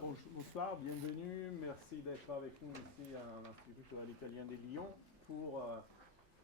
Voilà, bonsoir, bienvenue. Merci d'être avec nous ici à l'Institut culturel italien de Lyon pour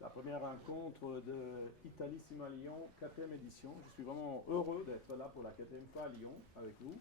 la première rencontre de Italissima Lyon, 4e édition. Je suis vraiment heureux d'être là pour la 4e fois à Lyon avec vous.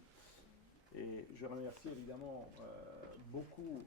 Et je remercie évidemment beaucoup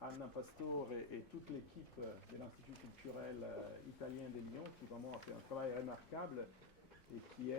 Anna Pastore et toute l'équipe de l'Institut culturel italien de Lyon qui vraiment a fait un travail remarquable et qui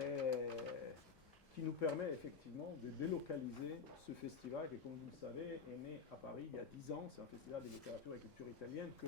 nous permet effectivement de délocaliser ce festival qui, comme vous le savez, est né à Paris il y a 10 ans. C'est un festival de littérature et culture italienne que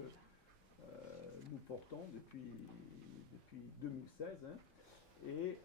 nous portons depuis 2016 et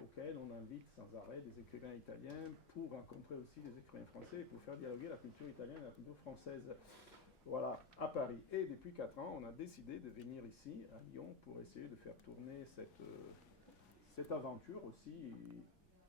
auquel on invite sans arrêt des écrivains italiens pour rencontrer aussi des écrivains français et pour faire dialoguer la culture italienne et la culture française. Voilà, à Paris. Et depuis 4 ans, on a décidé de venir ici, à Lyon, pour essayer de faire tourner cette aventure aussi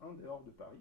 en dehors de Paris.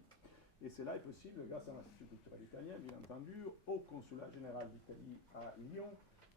Et cela est possible grâce à l'Institut culturel italien, bien entendu, au Consulat général d'Italie à Lyon,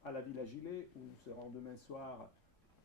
à la Villa Gilet, où nous serons demain soir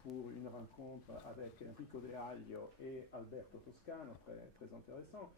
pour une rencontre avec Enrico De Aglio et Alberto Toscano, très, très intéressant,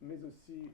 mais aussi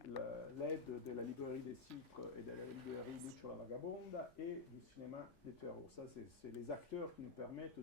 l'aide de la librairie des Citres et de la librairie Lucio la Vagabonda et du cinéma des Terreaux. Ça, c'est les acteurs qui nous permettent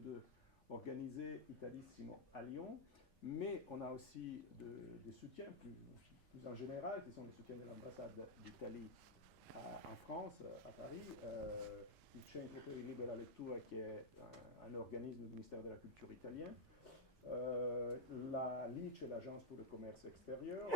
d'organiser Italissimo à Lyon. Mais on a aussi des soutiens plus en général, qui sont les soutiens de l'ambassade d'Italie en France, à Paris, il Centro per il Libera Lettura, qui est un organisme du ministère de la Culture italien, la LICE, l'Agence pour le commerce extérieur,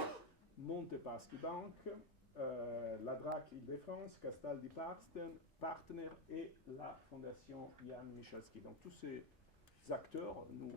Montepaschi Bank, la DRAC Île-de-France, Castaldi Partner et la Fondation Jan Michalski. Donc tous ces acteurs nous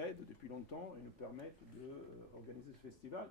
aident depuis longtemps et nous permettent d'organiser ce festival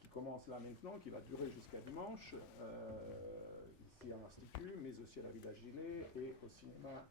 qui commence là maintenant, qui va durer jusqu'à dimanche, ici à l'Institut, mais aussi à la Villa Gilet et au cinéma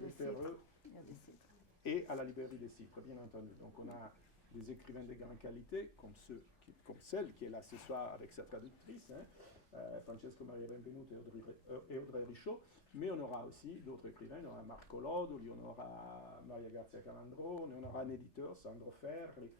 des Terreux et à la librairie des Citres, bien entendu. Donc on a des écrivains de grande qualité, comme celle qui est là ce soir avec sa traductrice, Francesco Maria Benvenuto et Audrey Richaud, mais on aura aussi d'autres écrivains, on aura Marco Lodoli, on aura Maria Grazia Calandrone, on aura un éditeur, Sandro Ferri,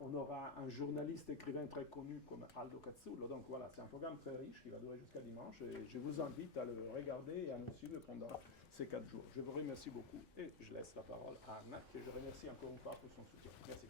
on aura un journaliste écrivain très connu comme Aldo Cazzullo. Donc voilà, c'est un programme très riche qui va durer jusqu'à dimanche et je vous invite à le regarder et à nous suivre pendant ces 4 jours. Je vous remercie beaucoup et je laisse la parole à Anna, que je remercie encore une fois pour son soutien. Merci.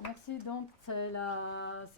Merci. Donc, c'est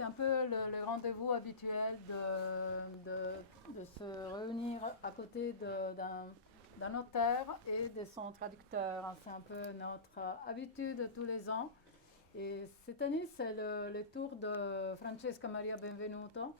un peu le rendez-vous habituel de se réunir à côté d'un auteur et de son traducteur. C'est un peu notre habitude tous les ans. Et cette année, c'est le tour de Francesca Maria Benvenuto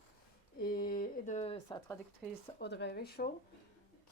et de sa traductrice Audrey Richaud,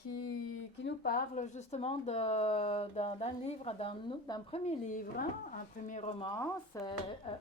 qui nous parle justement d'un livre, d'un premier livre, un premier roman.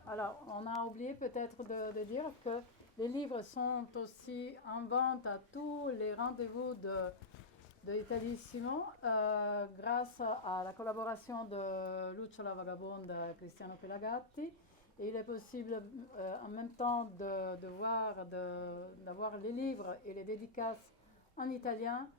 Alors, on a oublié peut-être de dire que les livres sont aussi en vente à tous les rendez-vous de Italissimo grâce à la collaboration de Lucio la Vagabonda et Cristiano Pelagatti. Et il est possible en même temps d'avoir les livres et les dédicaces en italien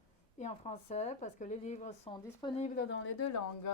et en français, parce que les livres sont disponibles dans les 2 langues.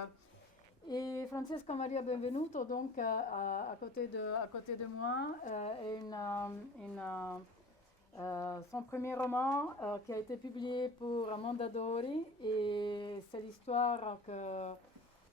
Et Francesca Maria Benvenuto, donc à côté de moi, est son premier roman qui a été publié pour Mondadori, et c'est l'histoire que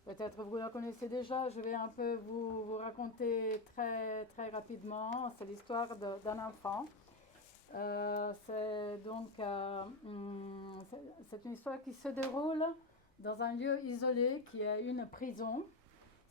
peut-être vous la connaissez déjà. Je vais un peu vous raconter très, très rapidement. C'est l'histoire d'un enfant. C'est une histoire qui se déroule dans un lieu isolé qui est une prison.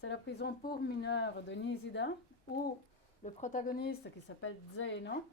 C'est la prison pour mineurs de Nisida, où le protagoniste, qui s'appelle Zeno,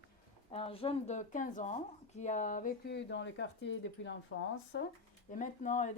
un jeune de 15 ans qui a vécu dans le quartier depuis l'enfance et maintenant est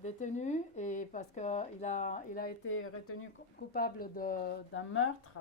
détenu et parce qu'il a été retenu coupable d'un meurtre.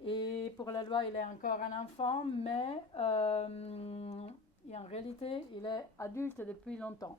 Et pour la loi, il est encore un enfant, mais en réalité, il est adulte depuis longtemps.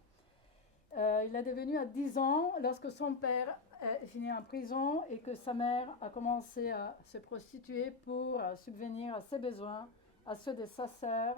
Il est devenu à 10 ans lorsque son père est fini en prison et que sa mère a commencé à se prostituer pour subvenir à ses besoins, à ceux de sa sœur.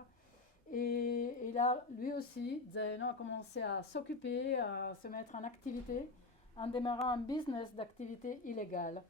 Et là, lui aussi, Zeno a commencé à s'occuper, à se mettre en activité, en démarrant un business d'activité illégale.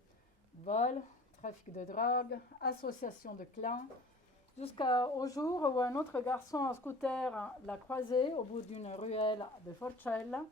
vol, trafic de drogue, association de clans, jusqu'au jour où un autre garçon en scooter l'a croisé au bout d'une ruelle de Forcella.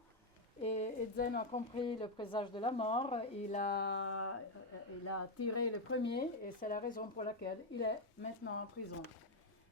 Et Zeno a compris le présage de la mort, il a tiré le premier et c'est la raison pour laquelle il est maintenant en prison.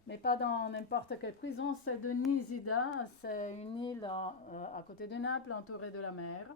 Mais pas dans n'importe quelle prison, c'est de Nisida, c'est une île à côté de Naples entourée de la mer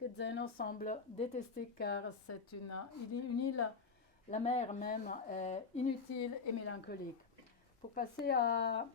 que Zeno semble détester car c'est une île, la mer même, est inutile et mélancolique. Pour passer à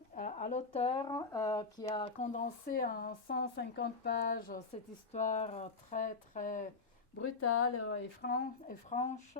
l'auteur qui a condensé en 150 pages cette histoire très très brutale et franche.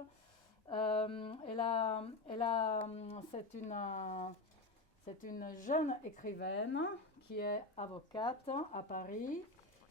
C'est une jeune écrivaine qui est avocate à Paris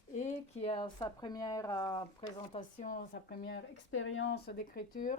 et qui a sa première présentation, sa première expérience d'écriture.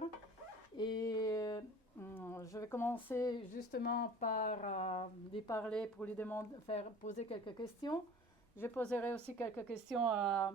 Et je vais commencer justement par lui parler pour lui faire poser quelques questions. Je poserai aussi quelques questions à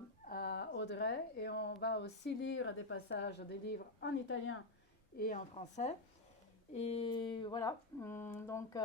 Audrey et on va aussi lire des passages des livres en italien et en français. Et voilà, donc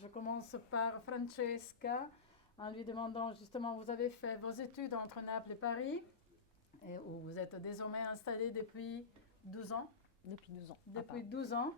je commence par Francesca en lui demandant justement, vous avez fait vos études entre Naples et Paris, et où vous êtes désormais installé depuis 12 ans. Depuis 12 ans. Depuis 12 ans,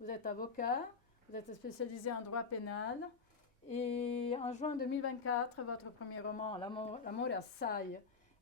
vous êtes avocat, vous êtes spécialisé en droit pénal. Et en juin 2024, votre premier roman, L'amore assai,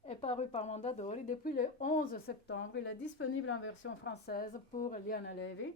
est paru par Mondadori. Depuis le 11 septembre, il est disponible en version française pour Liana Levi.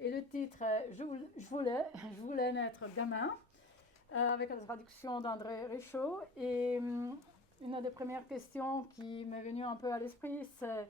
Et le titre est Je voulais naître gamin, avec la traduction d'André Richaud. Et une des premières questions qui m'est venue un peu à l'esprit, c'est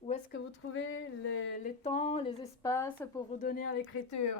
où est-ce que vous trouvez les temps, les espaces pour vous donner à l'écriture?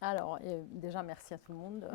Alors, déjà, merci à tout le monde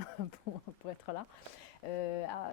pour être là.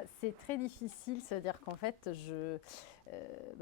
C'est très difficile, c'est-à-dire qu'en fait,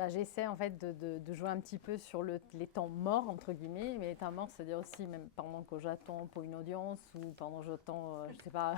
j'essaie en fait de jouer un petit peu sur les temps morts, entre guillemets, mais les temps morts, c'est-à-dire aussi même pendant que j'attends pour une audience ou pendant que j'attends, je sais pas.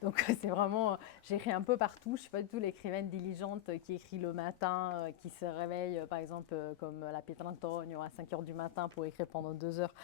Donc, c'est vraiment, j'écris un peu partout. Je ne suis pas du tout l'écrivaine diligente qui écrit le matin, qui se réveille, par exemple, comme la Pietrantonio à 5 heures du matin pour écrire pendant 2 heures.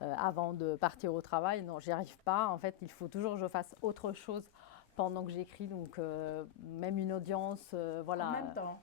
Avant de partir au travail. Non, j'y arrive pas. En fait, il faut toujours que je fasse autre chose pendant que j'écris. Donc, même une audience, voilà. En même temps.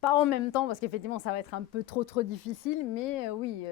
Pas en même temps, parce qu'effectivement, ça va être un peu trop difficile. Mais oui,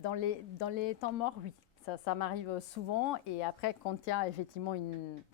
dans les temps morts, oui. Ça m'arrive souvent. Et après, quand il y a effectivement une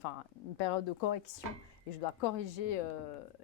période de correction et je dois corriger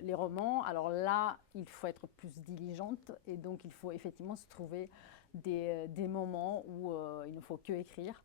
les romans, alors là, il faut être plus diligente. Et donc, il faut effectivement se trouver des moments où il ne faut que écrire.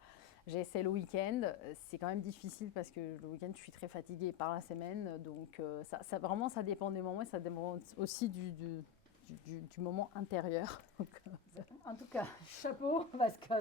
J'essaie le week-end, c'est quand même difficile parce que le week-end je suis très fatiguée par la semaine, donc vraiment ça dépend des moments et ça dépend aussi du moment intérieur. En tout cas, chapeau, parce que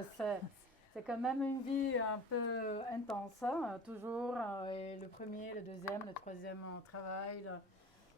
c'est quand même une vie un peu intense, hein, toujours, et le premier, le deuxième, le troisième travail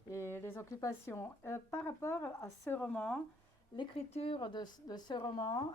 et les occupations. Par rapport à ce roman, l'écriture de ce roman,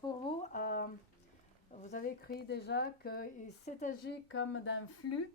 pour vous, vous avez écrit déjà qu'il s'est agi comme d'un flux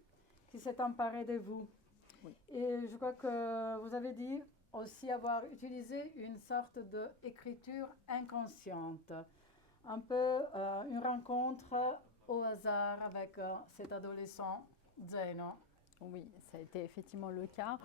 qui s'est emparé de vous. Oui. Et je crois que vous avez dit aussi avoir utilisé une sorte d'écriture inconsciente. Un peu une rencontre au hasard avec cet adolescent Zeno. Oui, ça a été effectivement le cas.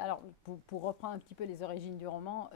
Alors, pour reprendre un petit peu les origines du roman,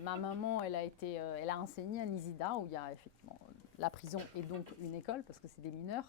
ma maman, elle a enseigné à Nisida, où il y a effectivement la prison et donc une école, parce que c'est des mineurs.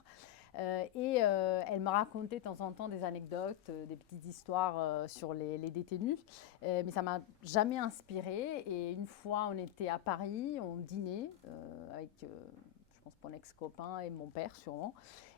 Elle me racontait de temps en temps des anecdotes, des petites histoires sur les détenus. Mais ça ne m'a jamais inspirée. Et une fois, on était à Paris, on dînait avec, je pense, mon ex-copain et mon père sûrement.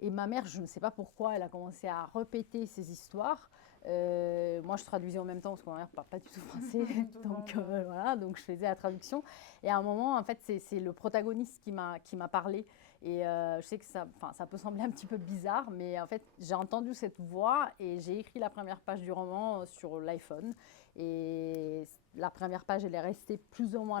Et ma mère, je ne sais pas pourquoi, elle a commencé à répéter ces histoires. Moi, je traduisais en même temps parce que ma mère ne parle pas du tout français. Donc, voilà, donc je faisais la traduction. Et à un moment, en fait, c'est le protagoniste qui m'a parlé. Et je sais que ça peut sembler un petit peu bizarre, mais en fait, j'ai entendu cette voix et j'ai écrit la première page du roman sur l'iPhone. Et la première page, elle est restée plus ou moins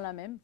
la même.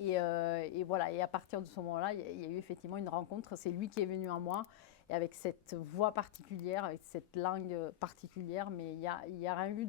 Et voilà, et à partir de ce moment-là, il y a eu effectivement une rencontre. C'est lui qui est venu à moi et avec cette voix particulière, avec cette langue particulière, mais il y a rien eu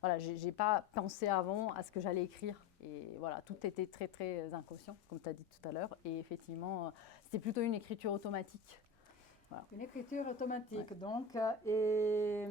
voilà, j'ai pas pensé avant à ce que j'allais écrire. Et voilà, tout était très, très inconscient, comme tu as dit tout à l'heure. Et effectivement, c'était plutôt une écriture automatique. Voilà. Une écriture automatique, Ouais. donc. Et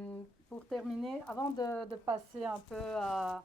pour terminer, avant de passer un peu à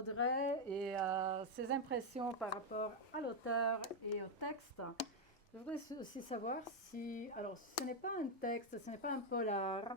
Audrey et à ses impressions par rapport à l'auteur et au texte, je voudrais aussi savoir si, alors ce n'est pas un texte, ce n'est pas un polar.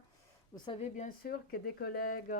Vous savez bien sûr que des collègues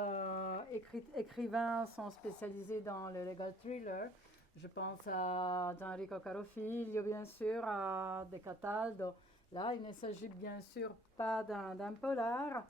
écrivains sont spécialisés dans le legal thriller. Je pense à Gianrico Carofiglio, bien sûr, à De Cataldo. Là, il ne s'agit bien sûr pas d'un polar,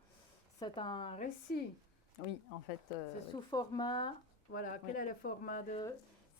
c'est un récit. Oui, en fait. C'est Oui. sous format, voilà, quel Oui. est le format de...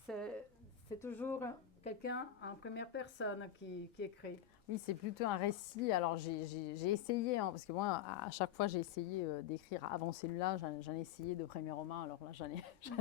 C'est toujours quelqu'un en première personne qui écrit. Oui, c'est plutôt un récit. Alors, j'ai essayé, hein, parce que moi, à chaque fois, j'ai essayé d'écrire avant celui-là. J'en ai essayé de premier roman. Alors là, j'en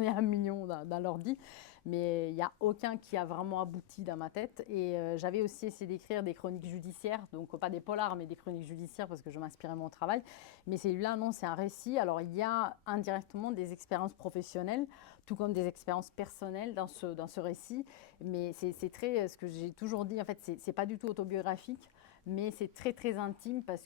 ai 1 million dans l'ordi. Mais il n'y a aucun qui a vraiment abouti dans ma tête. Et j'avais aussi essayé d'écrire des chroniques judiciaires. Donc, pas des polars, mais des chroniques judiciaires, parce que je m'inspirais de mon travail. Mais celui-là, non, c'est un récit. Alors, il y a indirectement des expériences professionnelles, tout comme des expériences personnelles dans ce récit. Mais c'est très, ce que j'ai toujours dit, en fait, c'est pas du tout autobiographique, mais c'est très très intime parce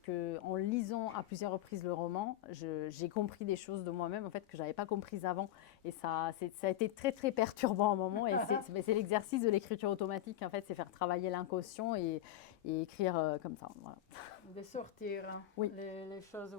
que en lisant à plusieurs reprises le roman, j'ai compris des choses de moi-même en fait que j'avais pas comprises avant, et ça a été très très perturbant à un moment. Et c'est l'exercice de l'écriture automatique en fait, c'est faire travailler l'inconscient et écrire comme ça. Voilà. De sortir Oui. les choses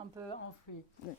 un peu enfouies. Oui.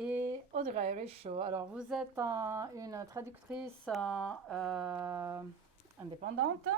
Et Audrey Richaud, alors vous êtes une traductrice indépendante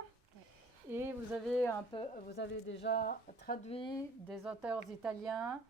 et vous avez déjà traduit des auteurs italiens,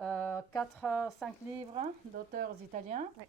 4-5 livres d'auteurs italiens. Oui.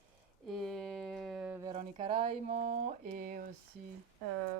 Et Veronica Raimo et aussi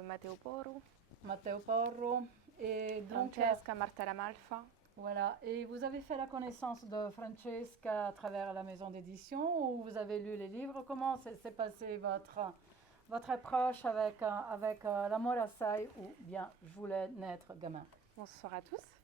Matteo Porro, Matteo Porro. Et donc, Francesca Martella-Malfa. voilà. Et vous avez fait la connaissance de Francesca à travers la maison d'édition ou vous avez lu les livres? Comment s'est passé votre approche avec l'amour à Sai ou bien je voulais naître gamin? Bonsoir à tous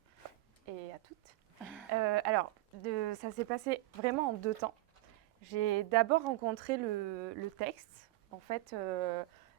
et à toutes. Alors, ça s'est passé vraiment en 2 temps. J'ai d'abord rencontré le texte. En fait,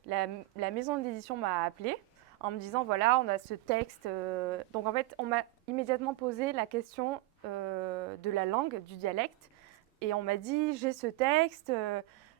la maison d'édition m'a appelée en me disant, voilà, on a ce texte. Donc, en fait, on m'a immédiatement posé la question de la langue, du dialecte. Et on m'a dit, j'ai ce texte,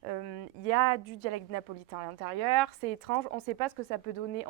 il y a du dialecte napolitain à l'intérieur, c'est étrange, on ne sait pas ce que ça peut donner.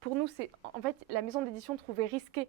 Pour nous, en fait, la maison d'édition trouvait risqué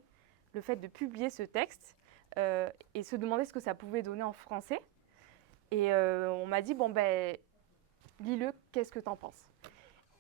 le fait de publier ce texte et se demandait ce que ça pouvait donner en français. Et on m'a dit, bon, ben, lis-le, qu'est-ce que tu en penses?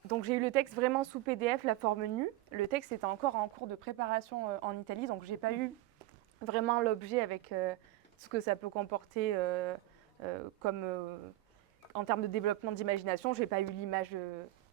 Donc j'ai eu le texte vraiment sous PDF, la forme nue. Le texte était encore en cours de préparation en Italie, donc je n'ai pas eu vraiment l'objet avec ce que ça peut comporter comme en termes de développement d'imagination. Je n'ai pas eu l'image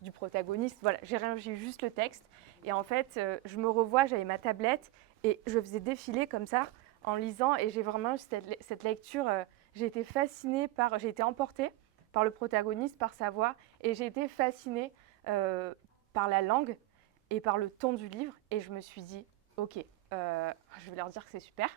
du protagoniste. Voilà, j'ai eu juste le texte. Et en fait, je me revois, j'avais ma tablette et je faisais défiler comme ça en lisant. Et j'ai vraiment eu cette lecture. J'ai été fascinée j'ai été emportée par le protagoniste, par sa voix. Et j'ai été fascinée par la langue et par le ton du livre. Et je me suis dit, ok, je vais leur dire que c'est super.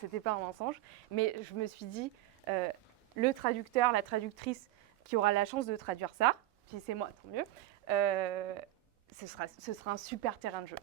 C'était pas un mensonge. Mais je me suis dit, le traducteur, la traductrice qui aura la chance de traduire ça, si c'est moi, tant mieux, ce sera un super terrain de jeu.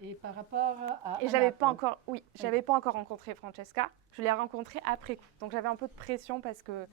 Et par rapport à... Et j'avais pas encore rencontré Francesca, je l'ai rencontrée après coup. Donc j'avais un peu de pression parce que,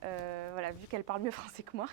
voilà, vu qu'elle parle mieux français que moi,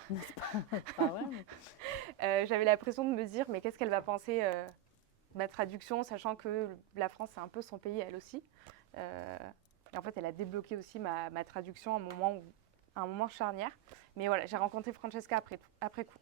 Pas vrai, mais... j'avais la pression de me dire, mais qu'est-ce qu'elle va penser de ma traduction, sachant que la France, c'est un peu son pays, elle aussi. Et en fait, elle a débloqué aussi ma traduction à un moment charnière. Mais voilà, j'ai rencontré Francesca après coup.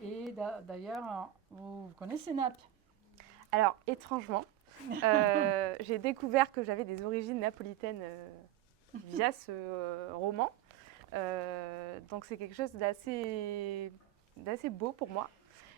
Et d'ailleurs, vous connaissez Naples? Alors, étrangement, j'ai découvert que j'avais des origines napolitaines via ce roman. Donc, c'est quelque chose d'assez beau pour moi.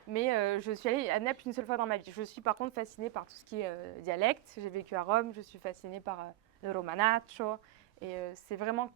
Mais je suis allée à Naples une seule fois dans ma vie. Je suis par contre fascinée par tout ce qui est dialecte. J'ai vécu à Rome, je suis fascinée par le romanaccio. Et c'est vraiment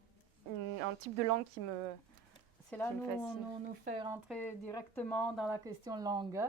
un type de langue qui me C'est là qui me fascine. nous fait rentrer directement dans la question langue.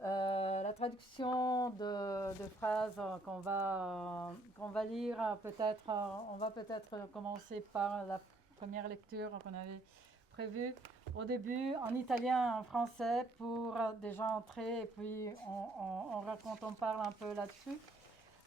La traduction de phrases qu'on va lire, peut-être, on va peut-être commencer par la première lecture qu'on avait prévue au début, en italien et en français, pour déjà entrer, et puis on parle un peu là-dessus.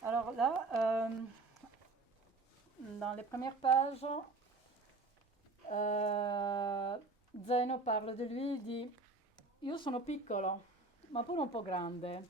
Alors là, dans les premières pages, Zeno parle de lui, il dit «Io sono piccolo, ma pure un po' grande.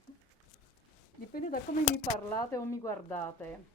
Dipende da come mi parlate o mi guardate.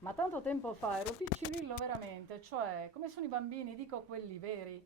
Ma tanto tempo fa ero piccirillo veramente, cioè come sono i bambini, dico quelli veri.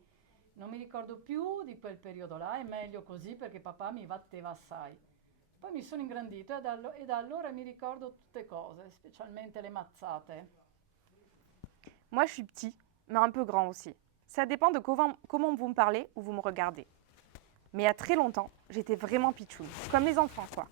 Non mi ricordo più di quel periodo là, è meglio così perché papà mi batteva assai. Poi mi sono ingrandito e da allora mi ricordo tutte cose, specialmente le mazzate». Moi, je suis petit, mais un peu grand aussi. Ça dépend de comment vous me parlez ou vous me regardez. Mais il y a très longtemps, j'étais vraiment pitchoune, comme les enfants, quoi.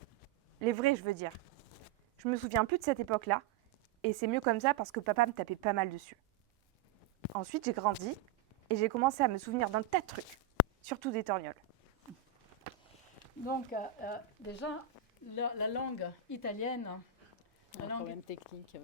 Les vrais, je veux dire. Je me souviens plus de cette époque-là, et c'est mieux comme ça parce que papa me tapait pas mal dessus. Ensuite, j'ai grandi, et j'ai commencé à me souvenir d'un tas de trucs, surtout des torgnoles. Donc, déjà, la langue italienne, Un problème technique.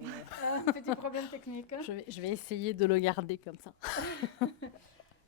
un petit problème technique. Je vais essayer de le garder comme ça.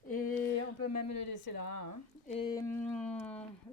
Et on peut même le laisser là. Hein. Et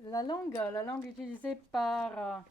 la langue utilisée par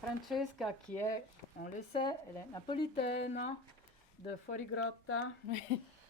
Francesca, qui est, on le sait, elle est napolitaine, de Fuorigrotta.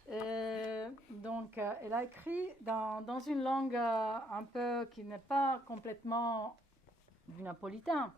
Et donc, elle a écrit dans une langue un peu qui n'est pas complètement du napolitain.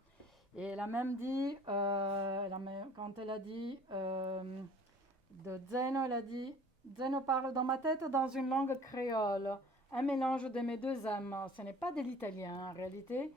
Et elle a même dit, quand elle a dit de Zeno, elle a dit Zeno parle dans ma tête dans une langue créole, un mélange de mes deux âmes. Ce n'est pas de l'italien en réalité,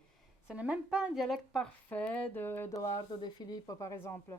ce n'est même pas un dialecte parfait d'Edoardo De Filippo par exemple.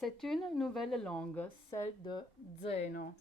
C'est une nouvelle langue, celle de Zeno.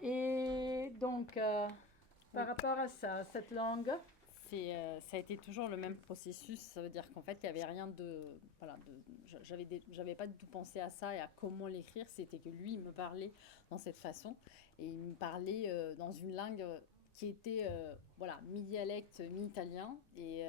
Et donc, par rapport à ça, cette langue, ça a été toujours le même processus. Ça veut dire qu'en fait, il n'y avait rien de... Voilà, j'avais pas du tout pensé à ça et à comment l'écrire. C'était que lui, il me parlait dans cette façon. Et il me parlait dans une langue qui était voilà, mi-dialecte, mi-italien. Et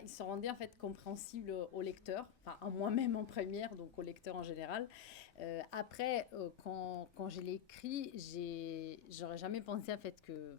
il se rendait en fait compréhensible au lecteur, enfin à moi-même en première, donc au lecteur en général. Après, quand je l'ai écrit, j'aurais jamais pensé en fait que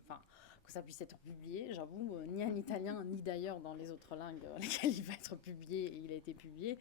ça puisse être publié, j'avoue, ni en italien, ni d'ailleurs dans les autres langues dans lesquelles il va être publié, et il a été publié.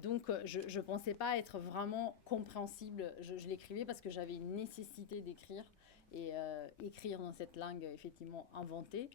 Donc, je ne pensais pas être vraiment compréhensible. Je l'écrivais parce que j'avais une nécessité d'écrire, et écrire dans cette langue, effectivement, inventée.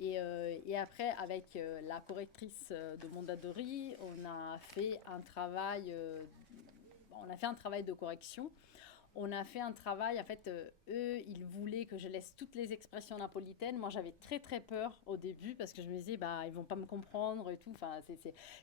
Et après, avec la correctrice de Mondadori, on a fait un travail de correction. On a fait un travail, en fait, eux, ils voulaient que je laisse toutes les expressions napolitaines. Moi, j'avais très, très peur au début parce que je me disais, ils vont pas me comprendre et tout. Enfin,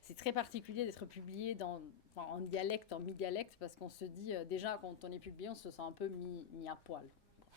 c'est très particulier d'être publié en dialecte, en mi-dialecte, parce qu'on se dit, déjà, quand on est publié, on se sent un peu mis à poil.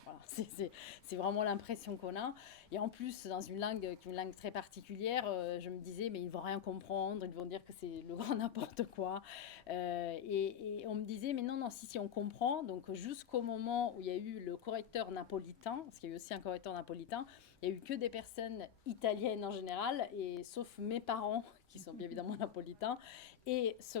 Voilà, c'est vraiment l'impression qu'on a. Et en plus, dans une langue très particulière, je me disais, mais ils vont rien comprendre, ils vont dire que c'est le grand n'importe quoi. Et on me disait, mais non, si, on comprend. Donc, jusqu'au moment où il y a eu le correcteur napolitain, parce qu'il y a eu aussi un correcteur napolitain, il n'y a eu que des personnes italiennes en général, et sauf mes parents, qui sont bien évidemment napolitains, et ce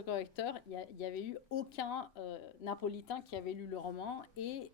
correcteur, il n'y avait eu aucun napolitain qui avait lu le roman, et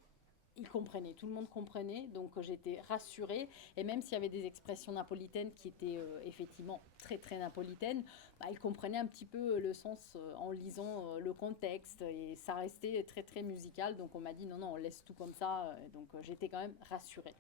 il comprenait, tout le monde comprenait, donc j'étais rassurée. Et même s'il y avait des expressions napolitaines qui étaient effectivement très très napolitaines, il comprenait un petit peu le sens en lisant le contexte, et ça restait très très musical. Donc on m'a dit non, on laisse tout comme ça, donc j'étais quand même rassurée.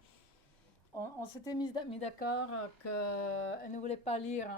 On s'était mis d'accord qu'elle ne voulait pas lire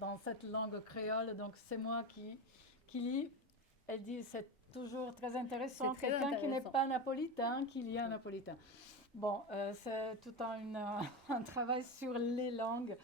dans cette langue créole, donc c'est moi qui lit. Elle dit c'est toujours très intéressant, quelqu'un qui n'est pas napolitain, qui lit un napolitain. Bon, c'est tout un travail sur les langues.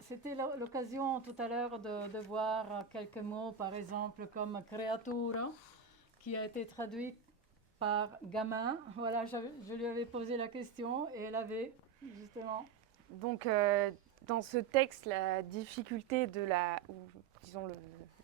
C'était l'occasion tout à l'heure de voir quelques mots, par exemple, comme creatura, qui a été traduit par gamin. Voilà, je lui avais posé la question et elle avait justement... Donc, dans ce texte, la difficulté disons le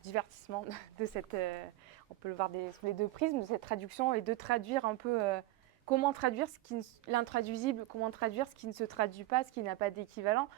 divertissement de cette, on peut le voir sous les deux prismes, de cette traduction, et de traduire un peu comment traduire l'intraduisible, comment traduire ce qui ne se traduit pas, ce qui n'a pas d'équivalent,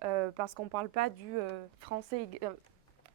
parce qu'on ne parle pas du français,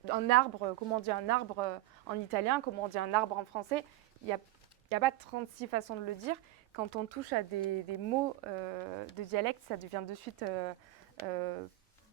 un arbre, comment on dit un arbre en italien, comment on dit un arbre en français. Il n'y a pas 36 façons de le dire. Quand on touche à des mots de dialecte, ça devient de suite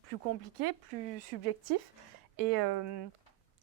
plus compliqué, plus subjectif. Et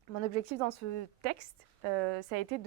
mon objectif dans ce texte, ça a été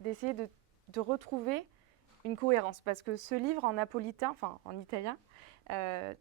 d'essayer de retrouver une cohérence. Parce que ce livre en napolitain, enfin en italien,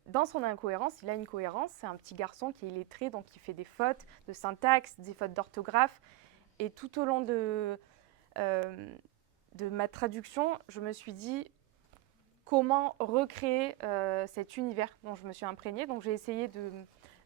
dans son incohérence, il a une cohérence. C'est un petit garçon qui est illettré, donc il fait des fautes de syntaxe, des fautes d'orthographe. Et tout au long de ma traduction, je me suis dit comment recréer cet univers dont je me suis imprégnée. Donc j'ai essayé de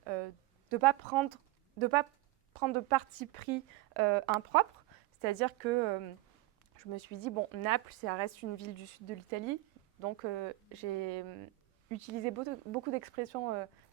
ne pas prendre de parti pris impropre. C'est-à-dire que je me suis dit, bon, Naples, ça reste une ville du sud de l'Italie. Donc j'ai utilisé beaucoup d'expressions.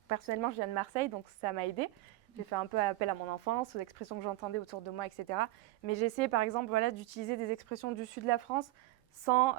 Personnellement, je viens de Marseille, donc ça m'a aidée. J'ai fait un peu appel à mon enfance, aux expressions que j'entendais autour de moi, etc. Mais j'ai essayé, par exemple, voilà, d'utiliser des expressions du sud de la France sans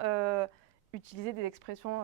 utiliser des expressions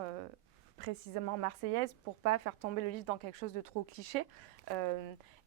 précisément marseillaises pour ne pas faire tomber le livre dans quelque chose de trop cliché.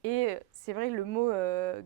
Et c'est vrai que le mot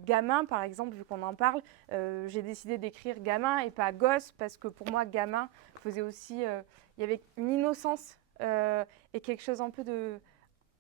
gamin, par exemple, vu qu'on en parle, j'ai décidé d'écrire gamin et pas gosse parce que pour moi, gamin faisait aussi... il y avait une innocence et quelque chose un peu de...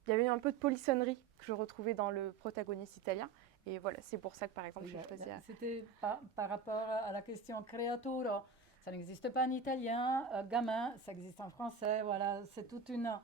Il y avait un peu de polissonnerie que je retrouvais dans le protagoniste italien. Et voilà, c'est pour ça que, par exemple, j'ai choisi... C'était par rapport à la question creaturo. Ça n'existe pas en italien. Gamin, ça existe en français. Voilà, c'est toute une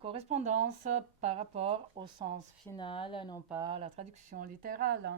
correspondance par rapport au sens final, non pas à la traduction littérale.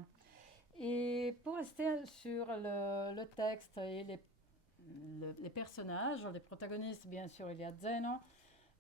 Et pour rester sur le texte et les personnages, les protagonistes, bien sûr, il y a Zeno.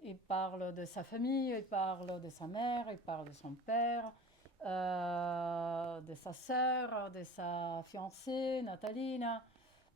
Il parle de sa famille, il parle de sa mère, il parle de son père, de sa sœur, de sa fiancée, Natalina.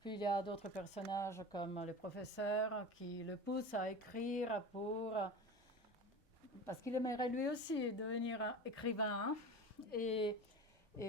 Puis il y a d'autres personnages comme le professeur qui le pousse à écrire parce qu'il aimerait lui aussi devenir écrivain. Et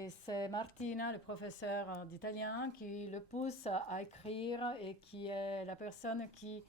c'est Martina, le professeur d'italien, qui le pousse à écrire et qui est la personne qui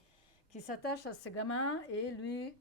s'attache à ce gamin et lui,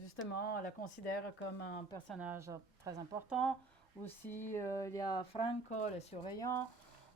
justement, la considère comme un personnage très important. Aussi, il y a Franco, le surveillant,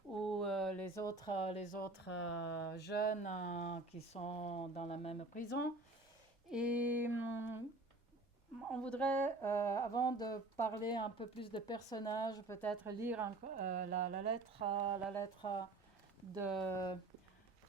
ou les autres jeunes qui sont dans la même prison. Et on voudrait, avant de parler un peu plus de personnages, peut-être lire la lettre de...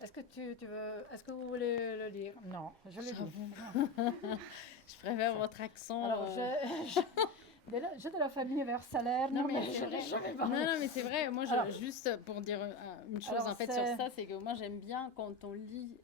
Est-ce que vous voulez le lire? Non, je le lis. Je préfère votre accent. Alors, j'ai de la famille Versalaire. Non, mais c'est vrai. Non, mais c'est vrai. Moi, juste pour dire une chose en fait sur ça, c'est que moi, j'aime bien quand on lit,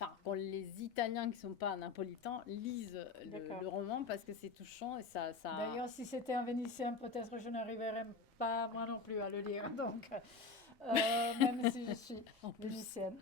quand les Italiens qui ne sont pas napolitains lisent le roman parce que c'est touchant et ça... D'ailleurs, si c'était un Vénitien, peut-être je n'arriverais pas, moi non plus, à le lire. Donc... même si je suis vénitienne.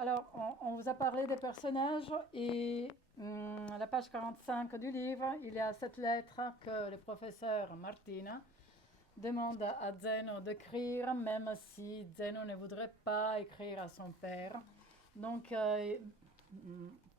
Alors, on vous a parlé des personnages et à la page 45 du livre, il y a cette lettre que le professeur Martina demande à Zeno d'écrire, même si Zeno ne voudrait pas écrire à son père. Donc,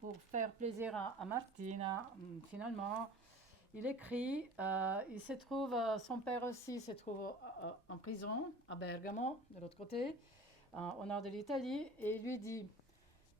pour faire plaisir à Martina, finalement, il écrit, son père aussi se trouve en prison à Bergamo, de l'autre côté, au nord de l'Italie, et il lui dit: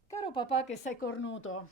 Caro papà che sei cornuto,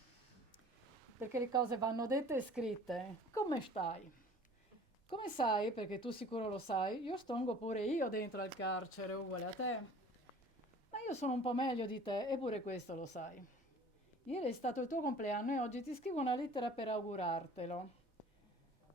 perché le cose vanno dette e scritte, come stai? Come sai, perché tu sicuro lo sai, io stongo pure io dentro al carcere, uguale a te. Ma io sono un po' meglio di te, eppure questo lo sai. Ieri è stato il tuo compleanno e oggi ti scrivo una lettera per augurartelo.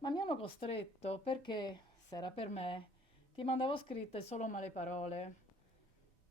Ma mi hanno costretto perché, se era per me, ti mandavo scritte solo male parole.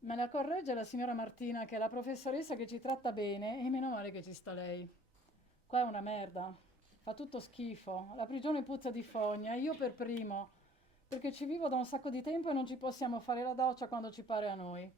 Me la corregge la signora Martina, che è la professoressa che ci tratta bene, e meno male che ci sta lei. Qua è una merda, fa tutto schifo, la prigione puzza di fogna, io per primo, perché ci vivo da un sacco di tempo e non ci possiamo fare la doccia quando ci pare a noi.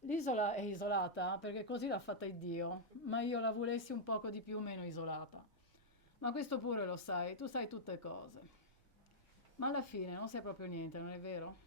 L'isola è isolata perché così l'ha fatta Dio, ma io la volessi un poco di più meno isolata. Ma questo pure lo sai, tu sai tutte cose. Ma alla fine non sai proprio niente, non è vero?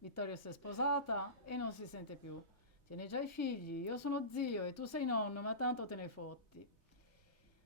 Vittoria si è sposata e non si sente più. tieni già i figli, io sono zio e tu sei nonno, ma tanto te ne fotti.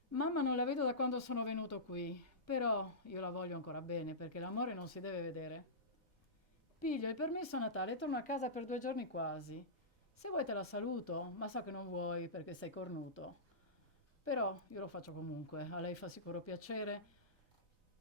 Mamma non la vedo da quando sono venuto qui, però io la voglio ancora bene perché l'amore non si deve vedere. Piglio il permesso a Natale e torno a casa per 2 giorni quasi. Se vuoi te la saluto, ma so che non vuoi perché sei cornuto. Però io lo faccio comunque, a lei fa sicuro piacere.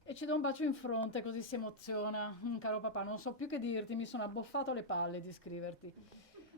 E ci do un bacio in fronte così si emoziona. Caro papà, non so più che dirti, mi sono abboffato le palle di scriverti.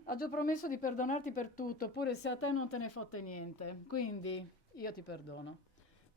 Ho già promesso di perdonarti per tutto, pure se a te non te ne fotte niente. Quindi io ti perdono.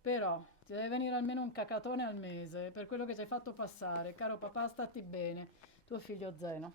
Però ti deve venire almeno un cacatone al mese per quello che ci hai fatto passare. Caro papà, stati bene. Tuo figlio Zeno.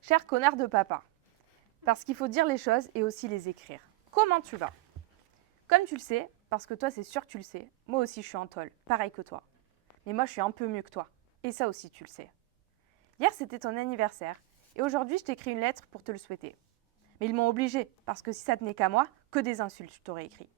Cher connard de papa, parce qu'il faut dire les choses et aussi les écrire. Comment tu vas? Comme tu le sais, parce que toi c'est sûr que tu le sais, moi aussi je suis en tôle, pareil que toi. Mais moi je suis un peu mieux que toi, et ça aussi tu le sais. Hier c'était ton anniversaire, et aujourd'hui je t'écris une lettre pour te le souhaiter. Mais ils m'ont obligée, parce que si ça tenait qu'à moi, que des insultes je t'aurais écrit.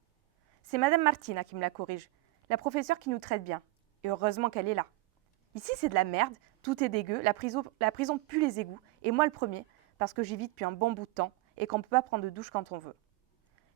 C'est Madame Martina qui me la corrige, la professeure qui nous traite bien, et heureusement qu'elle est là. Ici c'est de la merde, tout est dégueu, la prison pue les égouts, et moi le premier, parce que j'y vis depuis un bon bout de temps, et qu'on ne peut pas prendre de douche quand on veut.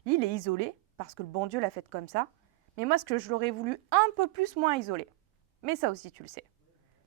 L'île est isolée, parce que le bon Dieu l'a faite comme ça, mais moi ce que je l'aurais voulu un peu plus moins isolée. Mais ça aussi tu le sais.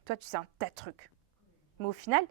Toi tu sais un tas de trucs. Mais au final,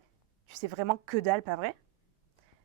tu sais vraiment que dalle, pas vrai?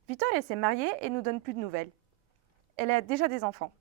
Victor elle s'est mariée et nous donne plus de nouvelles. Elle a déjà des enfants.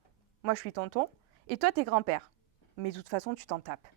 Moi je suis tonton, et toi t'es grand-père. Mais de toute façon tu t'en tapes.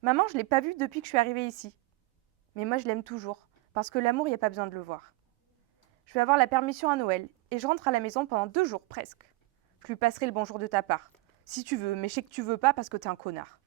Maman je l'ai pas vue depuis que je suis arrivée ici. Mais moi je l'aime toujours, parce que l'amour, il n'y a pas besoin de le voir. Je vais avoir la permission à Noël, et je rentre à la maison pendant 2 jours presque. Je lui passerai le bonjour de ta part, si tu veux, mais je sais que tu veux pas parce que t'es un connard.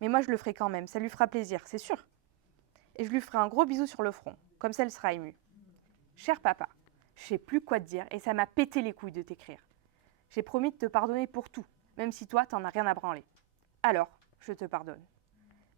Mais moi je le ferai quand même, ça lui fera plaisir, c'est sûr. Et je lui ferai un gros bisou sur le front, comme ça elle sera émue. Cher papa, je sais plus quoi te dire et ça m'a pété les couilles de t'écrire. J'ai promis de te pardonner pour tout, même si toi t'en as rien à branler. Alors, je te pardonne.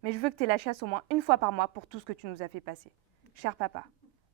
Mais je veux que t'aies la chasse au moins une fois par mois pour tout ce que tu nous as fait passer. Cher papa,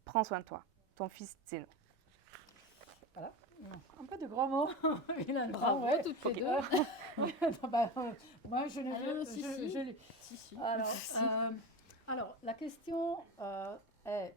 prends soin de toi, ton fils Zeno. Voilà. Un peu de gros mots. Bravo, ouais. toutes les Ok. deux. Non, bah, moi, je ne Ah, si, si. je lis. Si. Alors, la question est,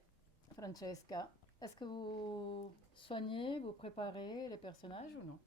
Francesca, est-ce que vous soignez, vous préparez les personnages ou non?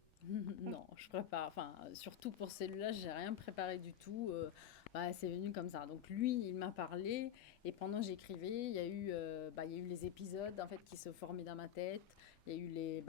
Non, je prépare. Enfin, surtout pour celui-là, j'ai rien préparé du tout. C'est venu comme ça. Donc lui, il m'a parlé et pendant que j'écrivais, il y a eu les épisodes en fait qui se formaient dans ma tête. Il y a eu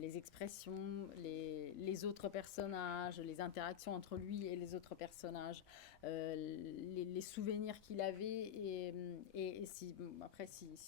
les expressions, les autres personnages, les interactions entre lui et les autres personnages, les souvenirs qu'il avait et si après si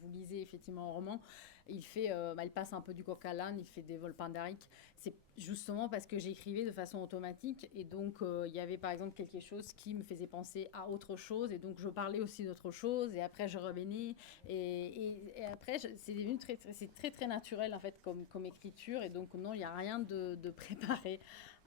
vous lisez effectivement un roman, il passe un peu du coq à l'âne, il fait des vols pindariques. C'est justement parce que j'écrivais de façon automatique et donc il y avait par exemple quelque chose qui me faisait penser à autre chose et donc je parlais aussi d'autre chose et après je revenais et après c'est devenu c'est très très naturel en fait comme écriture et donc non il n'y a rien de préparé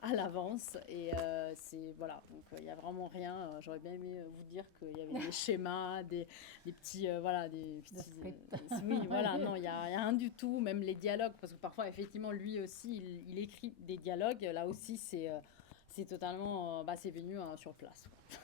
à l'avance et c'est voilà donc il y a vraiment rien j'aurais bien aimé vous dire qu'il y avait des schémas des petits des petits oui voilà non il y a rien du tout même les dialogues parce que parfois effectivement lui aussi il écrit des dialogues là aussi c'est totalement c'est venu sur place quoi.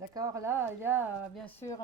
D'accord, là, il y a bien sûr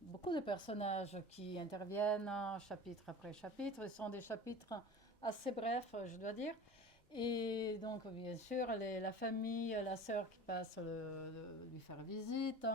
beaucoup de personnages qui interviennent chapitre après chapitre. Ce sont des chapitres assez brefs, je dois dire. Et donc, bien sûr, la famille, la sœur qui passe lui faire visite,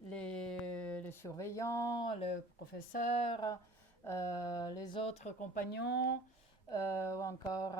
les surveillants, le professeur, les autres compagnons, ou encore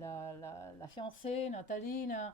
la fiancée, Nathaline.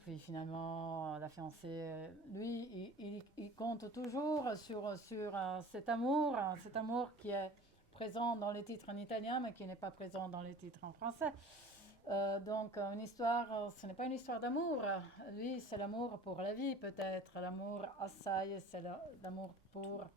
Puis finalement, la fiancée, lui, il compte toujours sur cet amour qui est présent dans les titres en italien, mais qui n'est pas présent dans les titres en français. Donc, une histoire, ce n'est pas une histoire d'amour. Lui, c'est l'amour pour la vie, peut-être. L'amour assai, c'est l'amour pour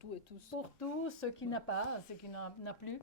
tout et tous. Pour tout, ce qui n'a pas, ce qui n'a plus.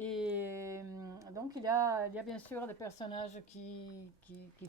Et donc, il y a bien sûr des personnages qui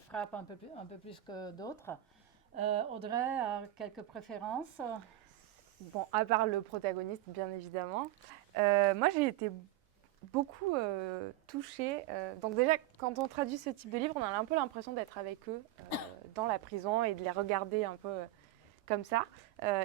frappent un peu plus que d'autres. Audrey a quelques préférences? Bon, à part le protagoniste, bien évidemment. Moi, j'ai été beaucoup touchée. Donc déjà, quand on traduit ce type de livre, on a un peu l'impression d'être avec eux dans la prison et de les regarder un peu comme ça,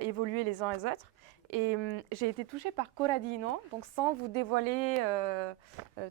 évoluer les uns les autres. Et j'ai été touchée par Corradino, donc sans vous dévoiler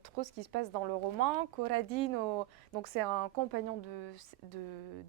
trop ce qui se passe dans le roman. Corradino, donc c'est un compagnon de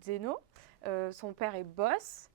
Zeno. Son père est boss.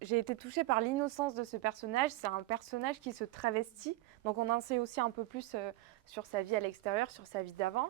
J'ai été touchée par l'innocence de ce personnage. C'est un personnage qui se travestit. Donc on en sait aussi un peu plus sur sa vie à l'extérieur, sur sa vie d'avant.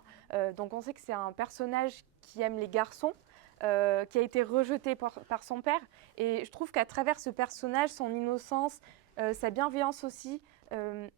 Donc on sait que c'est un personnage qui aime les garçons, qui a été rejeté par son père. Et je trouve qu'à travers ce personnage, son innocence, sa bienveillance aussi, il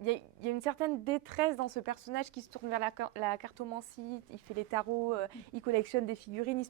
y a une certaine détresse dans ce personnage qui se tourne vers la cartomancie. Il fait les tarots, il collectionne des figurines.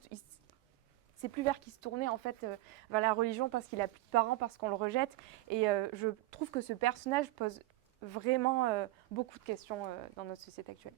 C'est plus vers qui se tournait en fait vers la religion parce qu'il a plus de parents, parce qu'on le rejette. Et je trouve que ce personnage pose vraiment beaucoup de questions dans notre société actuelle.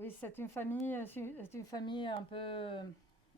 Oui, c'est une famille un peu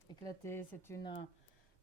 éclatée. C'est une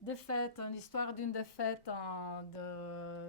défaite, une histoire d'une défaite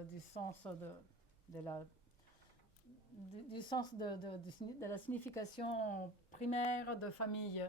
du sens de la signification primaire de famille.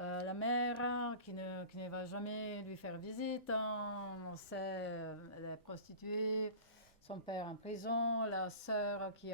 La mère qui ne va jamais lui faire visite, on sait, elle est prostituée, son père en prison, la sœur qui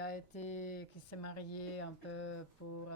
s'est mariée un peu pour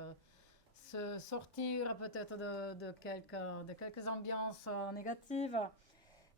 se sortir peut-être de quelques ambiances négatives.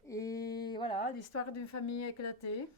Et voilà, l'histoire d'une famille éclatée.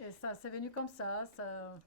Et ça, c'est venu comme ça. Ça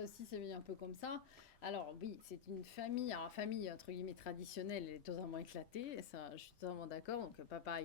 aussi, c'est venu un peu comme ça. Alors oui, c'est une famille, alors famille entre guillemets traditionnelle, elle est totalement éclatée, ça, je suis totalement d'accord. Donc papa,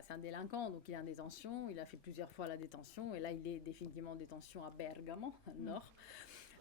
c'est un délinquant, donc il est en détention, il a fait plusieurs fois la détention, et là il est définitivement en détention à Bergamo, nord.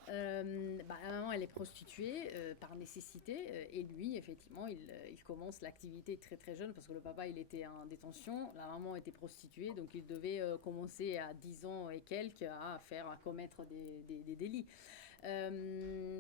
La maman, elle est prostituée par nécessité, et lui, effectivement, il commence l'activité très très jeune, parce que le papa, il était en détention, la maman était prostituée, donc il devait commencer à 10 ans et quelques à commettre des délits.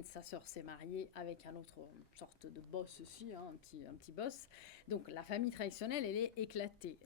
Sa sœur s'est mariée avec un autre sorte de boss aussi, un petit boss. Donc la famille traditionnelle, elle est éclatée.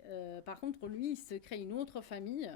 Par contre, lui, il se crée une autre famille,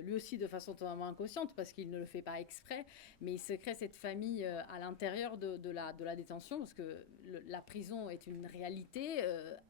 lui aussi de façon totalement inconsciente, parce qu'il ne le fait pas exprès, mais il se crée cette famille à l'intérieur de la détention, parce que la prison est une réalité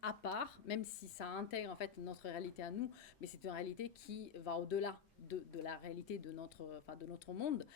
à part, même si ça intègre en fait notre réalité à nous, mais c'est une réalité qui va au-delà de la réalité de notre monde.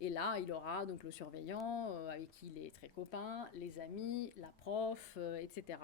Et là, il aura donc le surveillant avec qui il est très copain, les amis, la prof, etc.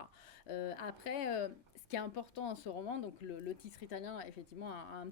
Après, ce qui est important dans ce roman, donc le titre italien, effectivement, a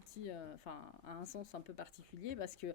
un sens un peu particulier parce que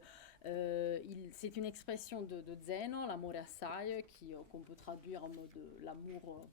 c'est une expression de Zeno, l'amore assai, qu'on peut traduire en mode l'amour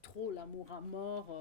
trop, l'amour à mort.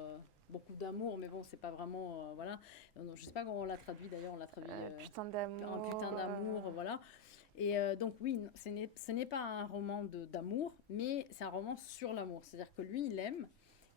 Beaucoup d'amour, mais bon, c'est pas vraiment. Voilà. Non, je sais pas comment on l'a traduit d'ailleurs, on l'a traduit. Putain d'amour. Un putain d'amour, voilà. Et donc, oui, ce n'est pas un roman d'amour, mais c'est un roman sur l'amour. C'est-à-dire que lui, il aime,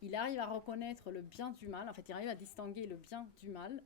il arrive à reconnaître le bien du mal, en fait, il arrive à distinguer le bien du mal,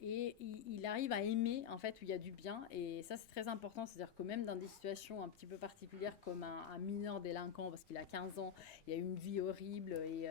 et il arrive à aimer, en fait, où il y a du bien. Et ça, c'est très important. C'est-à-dire que même dans des situations un petit peu particulières, comme un mineur délinquant, parce qu'il a 15 ans, il a une vie horrible, et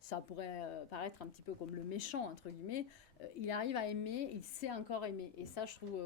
ça pourrait paraître un petit peu comme le méchant, entre guillemets, il arrive à aimer, il sait encore aimer. Et ça, je trouve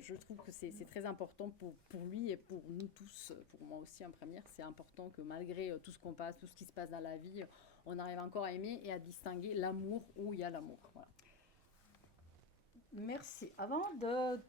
je trouve que c'est très important pour lui et pour nous tous, pour moi aussi en première. C'est important que malgré tout ce qu'on passe, tout ce qui se passe dans la vie, on arrive encore à aimer et à distinguer l'amour où il y a l'amour. Voilà. Merci. Avant de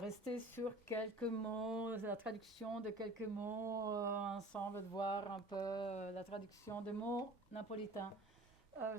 rester sur quelques mots, la traduction de quelques mots ensemble, de voir un peu la traduction des mots napolitains.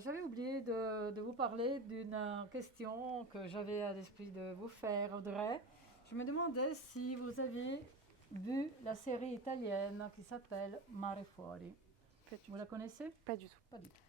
J'avais oublié de vous parler d'une question que j'avais à l'esprit de vous faire, Audrey. Je me demandais si vous avez vu la série italienne qui s'appelle Mare Fuori. Vous la connaissez? Pas du tout. Pas du tout.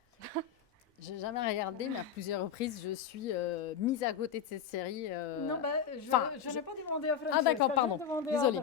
J'ai jamais regardé, mais à plusieurs reprises, je suis mise à côté de cette série. Non, je n'ai pas demandé à Francesca. Ah d'accord, pardon. Désolée.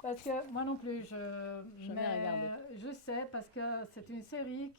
Parce que moi non plus, Jamais regardé. Je sais parce que c'est une série